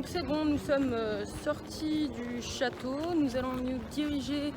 Donc c'est bon, nous sommes sortis du château, nous allons nous diriger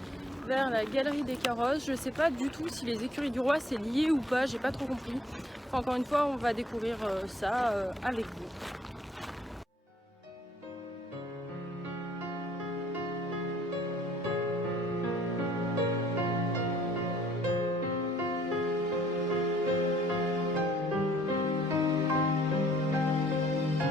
vers la galerie des carrosses. Je sais pas du tout si les écuries du roi c'est lié ou pas, j'ai pas trop compris. Enfin, encore une fois, on va découvrir ça avec vous.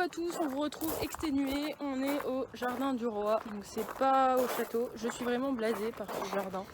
Coucou à tous, on vous retrouve exténués, on est au jardin du roi, donc c'est pas au château. Je suis vraiment blasée par ce jardin.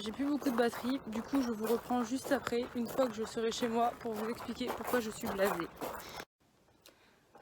J'ai plus beaucoup de batterie, du coup je vous reprends juste après, une fois que je serai chez moi, pour vous expliquer pourquoi je suis blasée.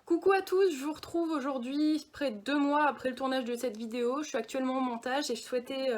Coucou à tous, je vous retrouve aujourd'hui près de 2 mois après le tournage de cette vidéo. Je suis actuellement au montage et je souhaitais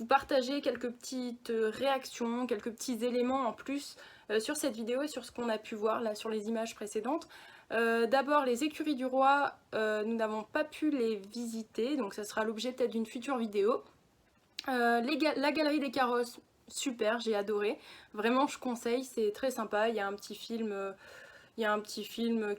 vous partager quelques petites réactions, quelques petits éléments en plus sur cette vidéo et sur ce qu'on a pu voir là sur les images précédentes. D'abord les écuries du roi, nous n'avons pas pu les visiter, donc ça sera l'objet peut-être d'une future vidéo. La galerie des carrosses, super, j'ai adoré. Vraiment je conseille, c'est très sympa, il y a un petit film...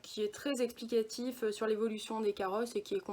qui est très explicatif sur l'évolution des carrosses et qui est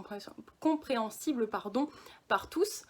compréhensible par tous.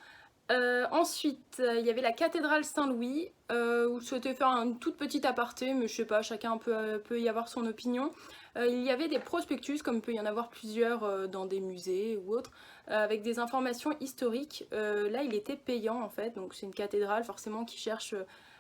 Ensuite, il y avait la cathédrale Saint-Louis, où je souhaitais faire une toute petite aparté, mais je sais pas, chacun peut y avoir son opinion. Il y avait des prospectus, comme il peut y en avoir plusieurs dans des musées ou autres, avec des informations historiques. Là, il était payant en fait, donc c'est une cathédrale forcément qui cherche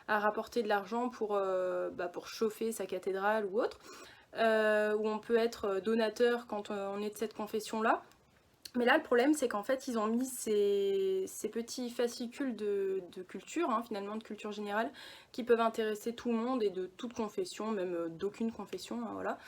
à rapporter de l'argent pour chauffer sa cathédrale ou autre. Où on peut être donateur quand on est de cette confession-là. Mais là, le problème, c'est qu'en fait, ils ont mis ces petits fascicules de culture, finalement, de culture générale, qui peuvent intéresser tout le monde et de toute confession, même d'aucune confession, voilà,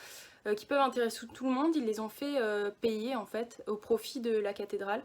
qui peuvent intéresser tout le monde. Ils les ont fait payer, en fait, au profit de la cathédrale.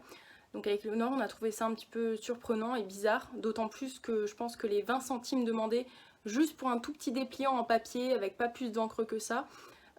Donc avec Léonore, on a trouvé ça un petit peu surprenant et bizarre, d'autant plus que je pense que les 20 centimes demandés juste pour un tout petit dépliant en papier avec pas plus d'encre que ça,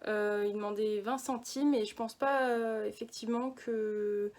il demandait 20 centimes et je pense pas effectivement que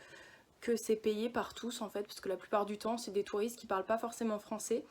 c'est payé par tous en fait, parce que la plupart du temps c'est des touristes qui parlent pas forcément français,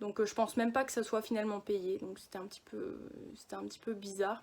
donc je pense même pas que ça soit finalement payé, donc c'était un petit peu bizarre.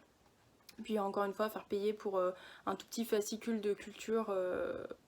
Puis encore une fois, faire payer pour un tout petit fascicule de culture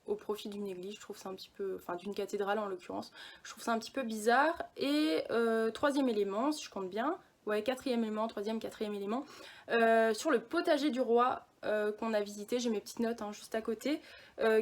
au profit d'une église, je trouve ça un petit peu, enfin d'une cathédrale en l'occurrence, je trouve ça un petit peu bizarre. Et troisième élément, si je compte bien, ouais, quatrième élément, troisième, quatrième élément, sur le potager du roi qu'on a visité, j'ai mes petites notes juste à côté,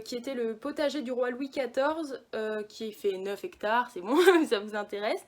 qui était le potager du roi Louis XIV, qui fait 9 hectares, c'est bon, ça vous intéresse,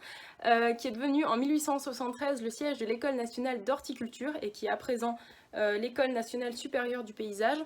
qui est devenu en 1873 le siège de l'école nationale d'horticulture et qui est à présent l'école nationale supérieure du paysage.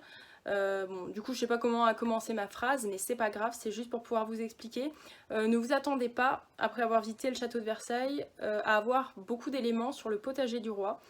Bon, du coup je sais pas comment a commencé ma phrase, mais c'est pas grave, c'est juste pour pouvoir vous expliquer. Ne vous attendez pas, après avoir visité le château de Versailles, à avoir beaucoup d'éléments sur le potager du roi.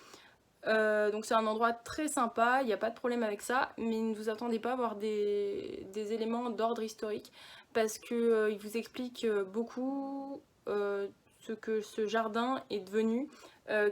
Donc c'est un endroit très sympa, il n'y a pas de problème avec ça, mais ne vous attendez pas à avoir des éléments d'ordre historique, parce qu'il vous explique beaucoup ce que ce jardin est devenu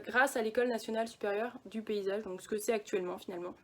grâce à l'école nationale supérieure du paysage, donc ce que c'est actuellement finalement.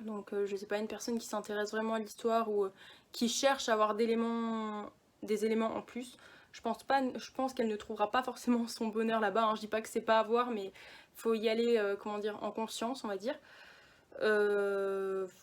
Donc je sais pas, une personne qui s'intéresse vraiment à l'histoire ou qui cherche à avoir des éléments en plus, je pense qu'elle ne trouvera pas forcément son bonheur là-bas, je dis pas que c'est pas à voir, mais il faut y aller comment dire, en conscience on va dire.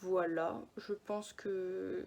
Voilà, je pense que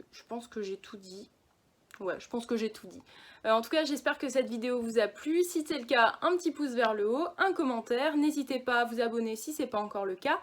j'ai tout dit. Ouais, je pense que j'ai tout dit. En tout cas, j'espère que cette vidéo vous a plu. Si c'est le cas, un petit pouce vers le haut, un commentaire. N'hésitez pas à vous abonner si c'est pas encore le cas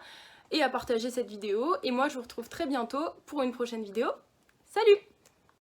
et à partager cette vidéo. Et moi, je vous retrouve très bientôt pour une prochaine vidéo. Salut!